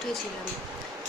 উঠেছিলাম,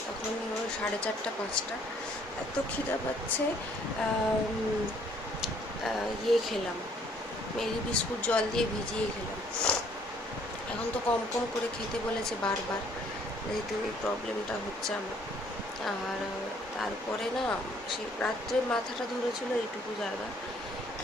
তখন 4:30-5টা, এত খিদা পাচ্ছে। ইয়ে খেলাম, মেরি বিস্কুট জল দিয়ে ভিজিয়ে খেলাম। এখন তো কম কম করে খেতে বলেছে বারবার, যেহেতু এই প্রবলেমটা হচ্ছে আমার। আর তারপরে না, সেই রাত্রে মাথাটা ধরেছিল এইটুকু জায়গা,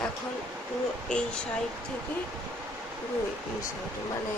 এখন পুরো এই সাইড থেকে পুরো এই সাইডে, মানে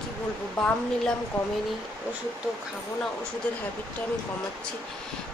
কি বলবো, বাম নিলাম কমেনি। ওষুধ তো খাবো না, ওষুধের হ্যাবিটটা আমি কমাচ্ছি।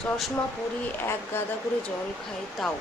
চশমা পরি, এক গাদা করে জল খাই, তাও।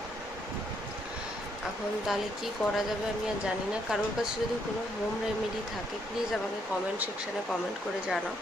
এখন তাহলে কি করা যাবে আমি আর জানি না। কারোর কাছে যদি কোনো হোম রেমেডি থাকে প্লিজ আমাকে কমেন্ট সেকশানে কমেন্ট করে জানাও।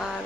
আর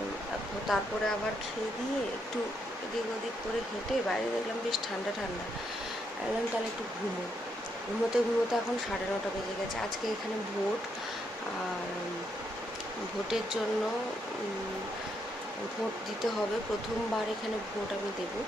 তারপরে আবার খেয়ে দিয়ে একটু এদিক ওদিক করে হেঁটে বাইরে দেখলাম বেশ ঠান্ডা ঠান্ডা, বললাম তাহলে একটু ঘুমোতে ঘুমোতে এখন 9:30 বেজে গেছে। আজকে এখানে ভোট, আর ভোটের জন্য ভোট দিতে হবে। প্রথমবার এখানে ভোট আমি দেবো।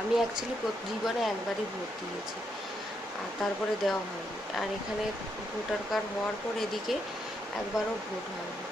আমি অ্যাকচুয়ালি জীবনে একবারই ভোট দিয়েছি, আর তারপরে দেওয়া হয়নি। আর এখানে ভোটার কার্ড হওয়ার পর এদিকে একবারও ভোট হয়নি,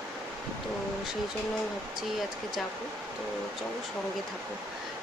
তো সেই জন্য ভাবছি আজকে যাব। তো চলো সঙ্গে থাকো,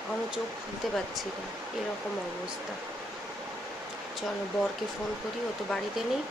এখনও চোখ খুলতে পারছি না, এরকম অবস্থা। চলো বরকে ফোন করি, ও তো বাড়িতে নেই,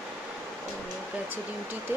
ও গেছে ডিউটিতে।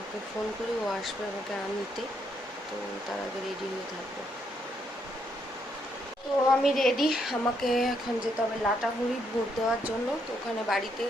ওকে ফোন করি, ও আসবে আমাকে আনতে, তো তার আগে রেডি হয়ে থাকবো। তো আমি রেডি, আমাকে এখন যেতে হবে লাটাগুড়ি ভোট দেওয়ার জন্য। তো ওখানে বাড়িতে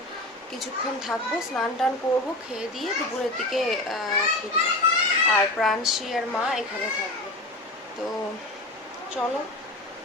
কিছুক্ষণ থাকবো, স্নান টান করবো, খেয়ে দিয়ে দুপুরের দিকে ফিরবো। আর প্রাণশী আর মা এখানে থাকবে। তো চলো,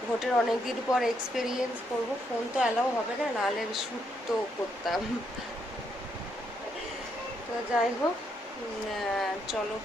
ভোটের অনেক দিন পর এক্সপেরিয়েন্স করবো। ফোন তো অ্যালাউ হবে না, নাহলে শ্যুট তো করতাম। তো যাই হোক, চলো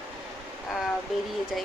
বেরিয়ে যাই,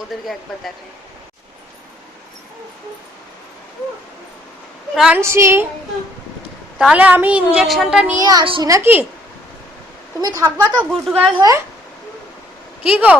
ওদেরকে একবার দেখাই। প্রাণশী, তাহলে আমি ইনজেকশনটা নিয়ে আসি নাকি? তুমি থাকবা তো গুড গার্ল হয়ে? কি গো,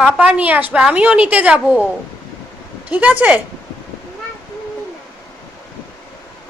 পাপা নিয়ে আসবে, আমিও নিতে যাব, ঠিক আছে?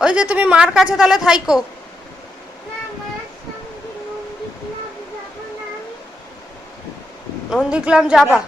ওই যে তুমি মার কাছে তাহলে থাইকো। নন্দীগ্রাম যাবা?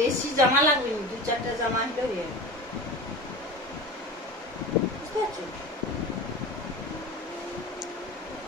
বেশি জামা লাগবে, 2-4টা জামা হলে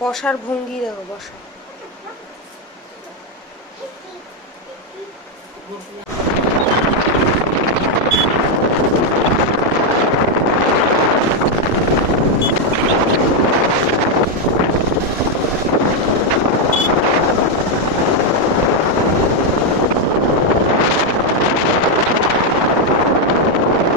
বসার ভঙ্গি দেখো, বসা।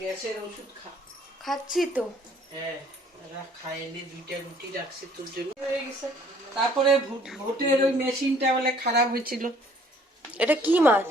গ্যাসের ওষুধ খাচ্ছি তো। হ্যাঁ, খাইলে 2টা রুটি রাখছি তোর জন্য, হয়ে গেছে। তারপরে ভোটের ওই মেশিনটা বলে খারাপ হয়েছিল। এটা কি মাছ?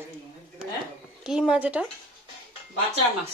হ্যাঁ, কি মাছ এটা? বাঁচা মাছ।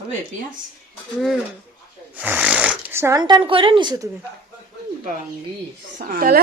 হবে পেঁয়াজ। স্নান টান করে নিছো তুমি? তাহলে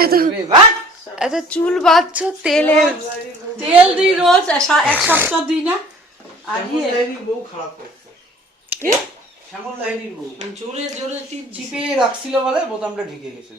এত চুল বাঁধছো তেলে? তেল দিই রোজ, 1 সপ্তাহ দিই না। আর বউ খারাপ করছে, শ্যামল লাহিড়ির বউ জোরে জোরে চিপে রাখছিল বলে বোতামটা ঢেকে গেছে।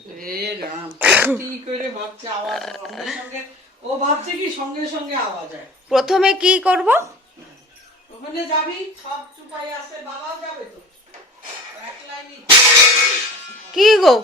কি করে ভাবছে আওয়াজ, সঙ্গে সঙ্গে ও ভাবছে কি সঙ্গে সঙ্গে আওয়াজ হয়। প্রথমে কি করব? ওখানে যাবি, সব চুপাই আছে, বাবাও যাবে তো, এক লাইনই। কি গো?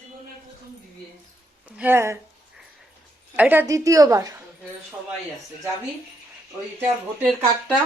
জীবনের প্রথম দিবি? হ্যাঁ, এটা দ্বিতীয়বার। সবাই আছে, যাবি। ওইটা ভোটের কার্ডটা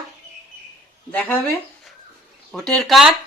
দেখাবে, ভোটের কার্ড।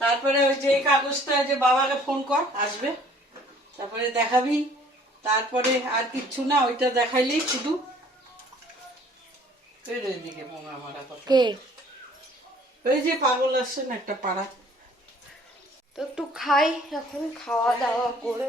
তারপরে ওই যে কাগজটা, যে বাবাকে ফোন কর, আসবে, তারপরে দেখাবি। তারপরে আর কিচ্ছু না, ওইটা দেখাইলেই শুধু। ওইদিকে মোঙা মারা কথা, ওই যে পাগল আসছে না একটা পাড়া। তো একটু খাই এখন, খাওয়া দাওয়া করে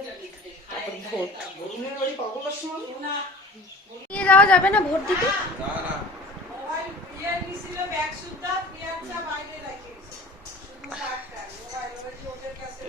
তারপর ভোট। নিয়ে যাওয়া যাবে না ভোট দিতে?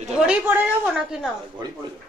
এটা ঘড়ি পরে যাবো নাকি না? ঘড়ি পড়ে যাবে।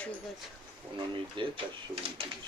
ঠিক আছে। 15 মিনিট দিয়ে 429।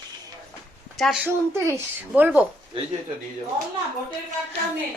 429 বলবো। এই যে এটা দিয়ে যাবো। বল না ভোটের কার্ডটা নে।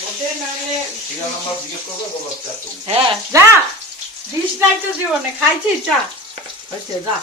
ভোটের নালে সিরিয়াল নাম্বার জিজ্ঞেস করবে, বলো 429। হ্যাঁ যা দিস নাই তো জীবনে খাইছি চা হয়েছে যা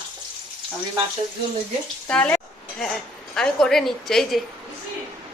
আমি মাছের ঝোল এই যে তাহলে হ্যাঁ আমি করে নিচ্ছি, এই যে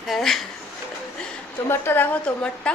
হ্যাঁ তোমারটা দেখো, তোমারটা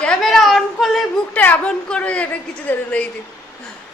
ক্যামেরা অন করলে মুখটা এমন করবে যেটা কিছু জানে না। এই যে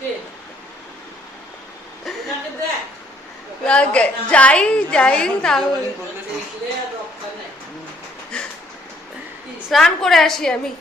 কে? এটাকে দেখ। না, যাই যাই তাহলে দেখলে আর রক্ষা নেই। স্নান করে আসি আমি।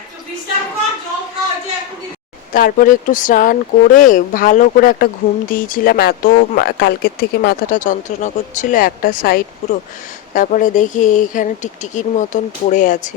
একটু বিশ্রাম কর, জল খাওয়া যে এখনই তারপরে একটু স্নান করে ভালো করে একটা ঘুম দিয়েছিলাম, এত কালকের থেকে মাথাটা যন্ত্রণা করছিল একটা সাইড পুরো। তারপরে দেখি এখানে টিকটিকির মতন পড়ে আছে,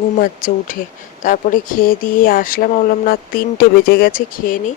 ঘুমাচ্ছে উঠে। তারপরে খেয়ে দিয়ে আসলাম, বললাম না 3টে বেজে গেছে, খেয়ে নিই,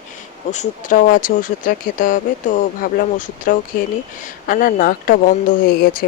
ওষুধটাও আছে, ওষুধটা খেতে হবে, তো ভাবলাম ওষুধটাও খেয়ে নিই। আর না নাকটা বন্ধ হয়ে গেছে,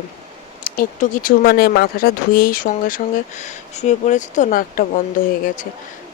একটু কিছু মানে মাথাটা ধুয়েই সঙ্গে সঙ্গে শুয়ে পড়েছে, তো নাকটা বন্ধ হয়ে গেছে।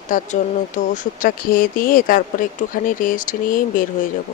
তার জন্য তো ওষুধটা খেয়ে দিয়ে তারপরে একটুখানি রেস্ট নিয়েই বের হয়ে যাব,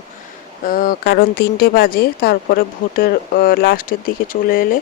কারণ 3টে বাজে। তারপরে ভোটের লাস্টের দিকে চলে এলে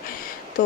তো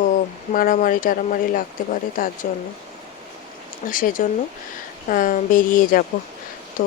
মারামারি টারামারি লাগতে পারে, তার জন্য সেজন্য বেরিয়ে যাব। তো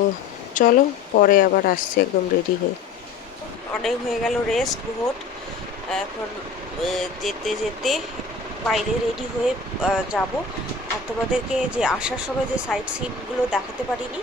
চলো পরে আবার আসছি একদম রেডি হয়ে। অনেক হয়ে গেল রেস্ট, ভোট এখন যেতে যেতে বাইরে রেডি হয়ে যাব। আর তোমাদেরকে যে আসার সময় যে সাইট সিনগুলো দেখাতে পারিনি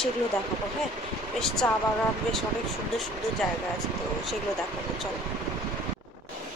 সেগুলো দেখাবো। হ্যাঁ, বেশ চা বাগান, বেশ অনেক সুন্দর সুন্দর জায়গা আছে, তো সেগুলো দেখাবো চলো।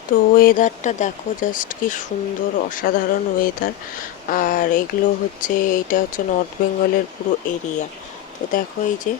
তো ওয়েদারটা দেখো, জাস্ট কি সুন্দর, অসাধারণ ওয়েদার। আর এগুলো হচ্ছে, এইটা হচ্ছে নর্থ বেঙ্গলের পুরো এরিয়া। তো দেখো এই যে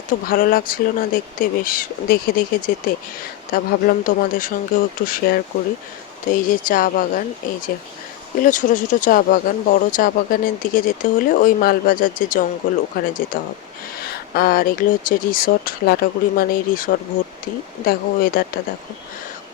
এত ভালো লাগছিল না দেখতে, বেশ দেখে দেখে যেতে, তা ভাবলাম তোমাদের সঙ্গেও একটু শেয়ার করি। তো এই যে চা বাগান, এই যে এগুলো ছোট ছোট চা বাগান। বড় চা বাগানের দিকে যেতে হলে ওই মালবাজার যে জঙ্গল, ওখানে যেতে হবে। আর এগুলো হচ্ছে রিসর্ট, লাটাগুড়ি মানেই রিসর্ট ভর্তি। দেখো ওয়েদারটা দেখো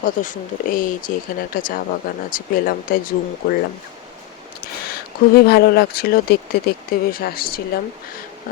কত সুন্দর। এই যে এখানে একটা চা বাগান আছে, পেলাম তাই জুম করলাম, খুবই ভালো লাগছিল দেখতে দেখতে, বেশ আসছিলাম।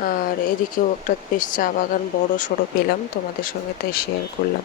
আর এদিকেও একটা বেশ চা বাগান বড় সড়ো পেলাম, তোমাদের সঙ্গে তাই শেয়ার করলাম।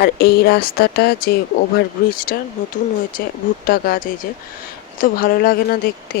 আর এই রাস্তাটা যে ওভারব্রিজটা নতুন হয়েছে, ভুট্টা গাছ, এই যে এত ভালো লাগে না দেখতে,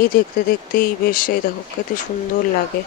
এই দেখতে দেখতেই বেশ, এই দেখো কত সুন্দর লাগে।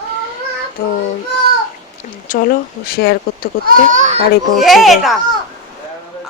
তো চলো শেয়ার করতে করতে বাড়ি পৌঁছে যাই।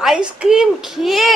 আইসক্রিম খেয়ে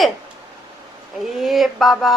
এ বাবা,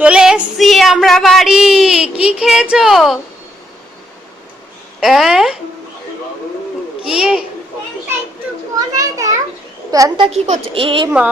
চলে এসছি আমরা বাড়ি। কি খেয়েছো? কি প্যান্টটা কি করছো? এ মা,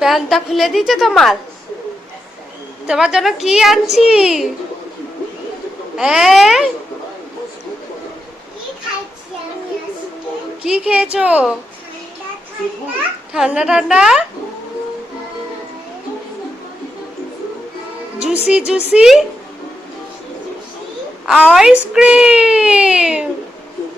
প্যান্টটা খুলে দিয়েছে তোমার? তোমার জন্য কি আনছি? কি খেয়েছো? ঠান্ডা ঠান্ডা জুসি জুসি আইসক্রিম।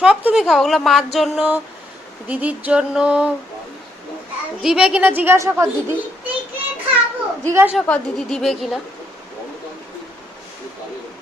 সব তুমি খাও, ওগুলো মার জন্য, দিদির জন্য। দিবে কিনা জিজ্ঞাসা কর দিদি, জিজ্ঞাসা কর দিদি দিবে কিনা,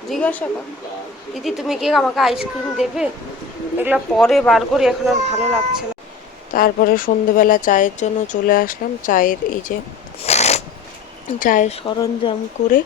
জিজ্ঞাসা কর দিদি তুমি কি আমাকে আইসক্রিম দেবে। এগুলো পরে বার করি, এখন আর ভালো লাগছে না। তারপরে সন্ধেবেলা চায়ের জন্য চলে আসলাম। চায়ের এই যে চায়ের সরঞ্জাম করে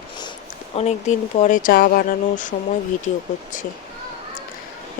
অনেক দিন পরে চা বানানোর সময় ভিডিও করছি।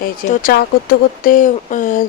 এই যে তো চা করতে করতে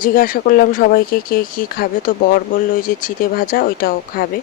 জিজ্ঞাসা করলাম সবাইকে কে কি খাবে, তো বর বললো ওই যে চিড়ে ভাজা ওইটাও খাবে।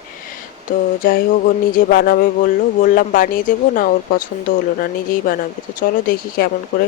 তো যাই হোক ও নিজে বানাবে বললো, বললাম বানিয়ে দেবো না, ওর পছন্দ হলো না, নিজেই বানাবে। তো চলো দেখি কেমন করে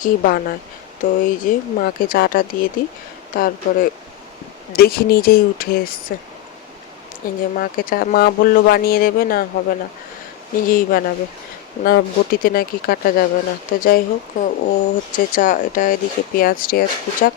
কি বানায়। তো এই যে মাকে চাটা দিয়ে দিই, তারপরে দেখি নিজেই উঠে এসছে। এই যে মাকে চা, মা বললো বানিয়ে দেবে, না হবে না, নিজেই বানাবে, না বটিতে নাকি কাটা যাবে না। তো যাই হোক ও হচ্ছে চা, এটা এদিকে পেঁয়াজ টেয়াজ কুচাক,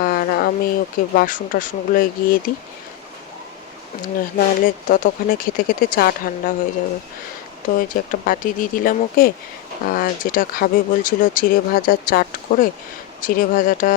আর আমি ওকে বাসন টাসনগুলো এগিয়ে দিই, নাহলে ততক্ষণে খেতে খেতে চা ঠান্ডা হয়ে যাবে। তো ওই যে একটা বাটি দিয়ে দিলাম ওকে, আর যেটা খাবে বলছিল চিড়ে ভাজা চাট করে, চিড়ে ভাজাটা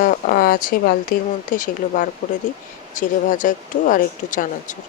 আছে বালতির মধ্যে, সেগুলো বার করে দিই। চিড়ে ভাজা একটু আর একটু চানাচুর,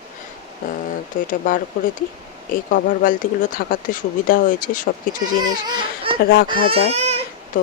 তো এটা বার করে দিই। এই কভার বালতিগুলো থাকাতে সুবিধা হয়েছে, সব কিছু জিনিস রাখা যায়। তো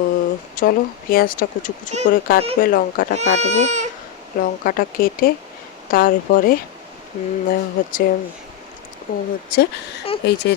চলো, পেঁয়াজটা কুচু কুচু করে কাটবে, লঙ্কাটা কাটবে, লঙ্কাটা কেটে তারপরে হচ্ছে ও হচ্ছে এই যে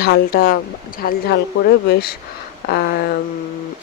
ঝালটা ঝাল ঝাল করে বেশ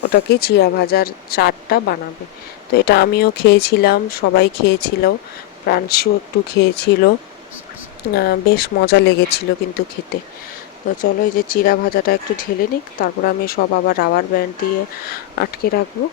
ওটাকে চিড়া ভাজার চাটটা বানাবে। তো এটা আমিও খেয়েছিলাম, সবাই খেয়েছিল, প্রাংশু একটু খেয়েছিল, বেশ মজা লেগেছিল কিন্তু খেতে। তো চলো, এই যে চিড়া ভাজাটা একটু ঢেলে নিই, তারপর আমি সব আবার রাবার ব্যান্ড দিয়ে আটকে রাখবো।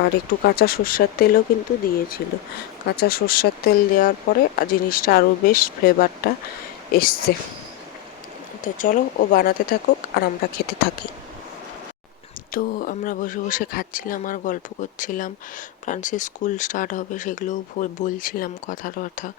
আর একটু কাঁচা সর্ষের তেলও কিন্তু দিয়েছিল। কাঁচা সর্ষের তেল দেওয়ার পরে জিনিসটা আরও বেশ ফ্লেভারটা এসছে। তো চলো, ও বানাতে থাকুক আর আমরা খেতে থাকি। তো আমরা বসে বসে খাচ্ছিলাম আর গল্প করছিলাম, ফ্রান্সের স্কুল স্টার্ট হবে সেগুলোও বলছিলাম কথা টথা।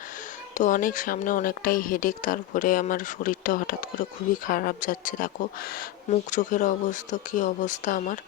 তো অনেক সামনে, অনেকটাই হেডেক, তারপরে আমার শরীরটা হঠাৎ করে খুবই খারাপ যাচ্ছে, দেখো মুখ চোখের অবস্থা কী অবস্থা আমার।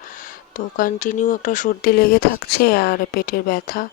তো কন্টিনিউ একটা সর্দি লেগে থাকছে আর পেটের ব্যথা,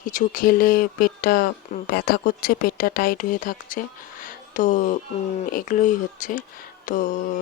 কিছু খেলে পেটটা ব্যথা করছে, পেটটা টাইট হয়ে থাকছে। তো এগুলোই হচ্ছে। তো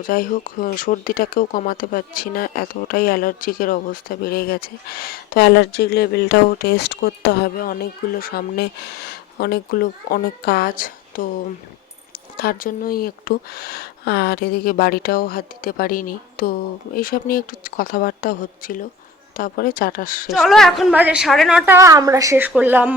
যাই হোক, সর্দিটাকেও কমাতে পারছি না, এতটাই অ্যালার্জিকের অবস্থা বেড়ে গেছে। তো অ্যালার্জিক লেভেলটাও টেস্ট করতে হবে, অনেকগুলো সামনে, অনেক কাজ, তো তার জন্যই একটু। আর এদিকে বাড়িটাও হাত দিতে পারিনি, তো এইসব নিয়ে একটু কথাবার্তা হচ্ছিল। তারপরে চাটা শেষ। চলো, এখন বাজে 9:30, আমরা শেষ করলাম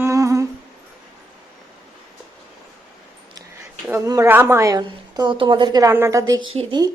রামায়ণ। তো তোমাদেরকে রান্নাটা দেখিয়ে দিই।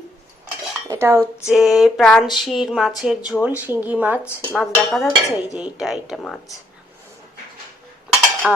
এটা হচ্ছে প্রাণশীর মাছের ঝোল, শিঙ্গি মাছ, মাছ দেখা যাচ্ছে, এই যে এটা মাছ।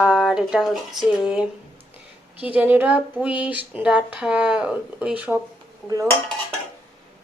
আর এটা হচ্ছে কি জানি ওটা, পুঁই ডাঁঠা, ওই সবগুলো।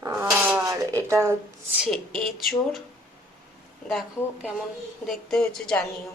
আর এটা হচ্ছে এঁচোড়, দেখো কেমন দেখতে হয়েছে জানিও,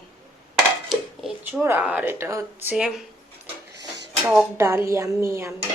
এঁচোড়। আর এটা হচ্ছে টক ডাল, ইয়াম্মি ইয়াম্মি।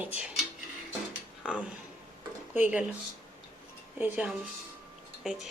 এই যে আম হয়ে গেল, এই যে আম, এই যে।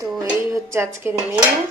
তো এই হচ্ছে আজকের মেনু।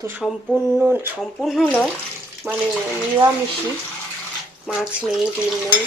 তো সম্পূর্ণ নয়, মানে নিরামিষই, মাছ নেই, ডিম নেই।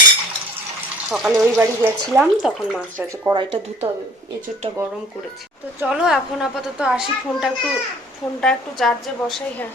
সকালে ওই বাড়ি গেছিলাম, তখন মাছটা আছে, কড়াইটা ধুতে হবে, এঁচোড়টা গরম করেছি। তো চলো, এখন আপাতত আসি, ফোনটা একটু চার্জে বসাই। হ্যাঁ,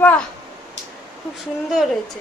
বাহ, খুব সুন্দর হয়েছে।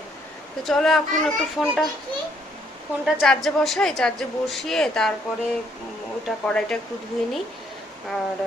তো চলো, এখন একটু ফোনটা চার্জে বসাই, চার্জে বসিয়ে তারপরে ওইটা কড়াইটা একটু ধুয়ে নিই। আর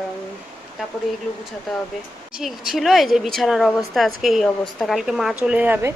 তারপরে এগুলো গুছাতে হবে। ঠিক ছিল, এই যে বিছানার অবস্থা, আজকে এই অবস্থা, কালকে মা চলে যাবে।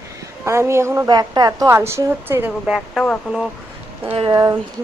আর আমি এখনো ব্যাগটা এত আলসে হচ্ছে, এই দেখো ব্যাগটাও এখনো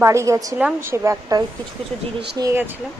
বাড়ি গেছিলাম, সে ব্যাগটায় কিছু কিছু জিনিস নিয়ে গেছিলাম,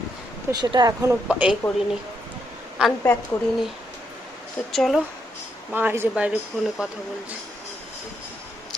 তো সেটা এখনো করিনি, আনপ্যাক করিনি। তো চলো, মা এই যে বাইরে ফোনে কথা বলছে,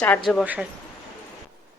চার্জে বসাই।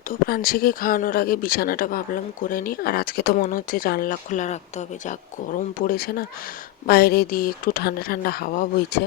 তো প্রাণশীকে খাওয়ানোর আগে বিছানাটা ভাবলাম করে নিই। আর আজকে তো মনে হচ্ছে জানলা খোলা রাখতে হবে, যা গরম পড়েছে না, বাইরে দিয়ে একটু ঠান্ডা ঠান্ডা হাওয়া বইছে।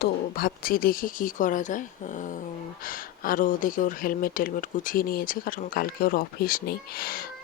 তো ভাবছি দেখি কি করা যায়। আরও ওদিকে ওর টেলমেট গুছিয়ে নিয়েছে, কারণ কালকে ওর অফিস নেই,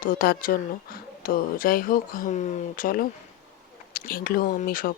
তো তার জন্য। তো যাই হোক, চলো, এগুলো আমি সব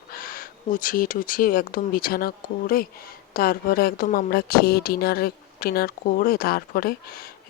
গুছিয়ে টুছিয়ে একদম বিছানা করে, তারপরে একদম আমরা খেয়ে ডিনার করে তারপরে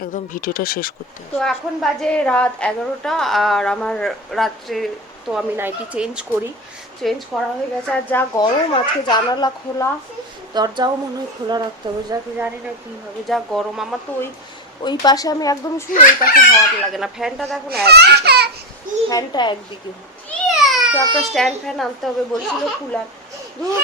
একদম ভিডিওটা শেষ করতে হবে। তো এখন বাজে রাত 11টা, আর আমার রাত্রে তো আমি নাইটি চেঞ্জ করা হয়ে গেছে। আর যা গরম, আজকে জানালা খোলা, দরজাও মনে হয় খোলা রাখতে হবে, যাকে জানি না কী হবে, যা গরম। আমার তো ওই পাশে আমি একদম শুই, ওই পাশে হাওয়াটা লাগে না, ফ্যানটা দেখো না একদিকে, ফ্যানটা একদিকে। তো একটা স্ট্যান্ড ফ্যান আনতে হবে বলছিল,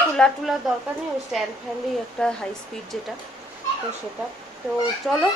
কুলার দরকার নেই, ওই স্ট্যান্ড ফ্যানই একটা হাই স্পিড যেটা, তো সেটা। তো চলো,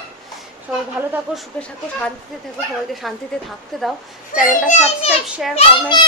সবাই ভালো থাকো, সুখে থাকো, শান্তিতে থাকো, সবাইকে শান্তিতে থাকতে দাও। চ্যানেলটা সাবস্ক্রাইব, শেয়ার, কমেন্ট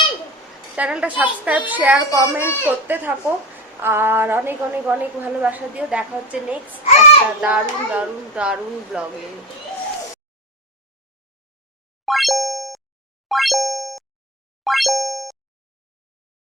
চ্যানেলটা সাবস্ক্রাইব শেয়ার কমেন্ট করতে থাকো আর অনেক অনেক অনেক ভালোবাসা দিও। দেখা হচ্ছে নেক্সট একটা দারুণ দারুণ দারুণ ব্লগে।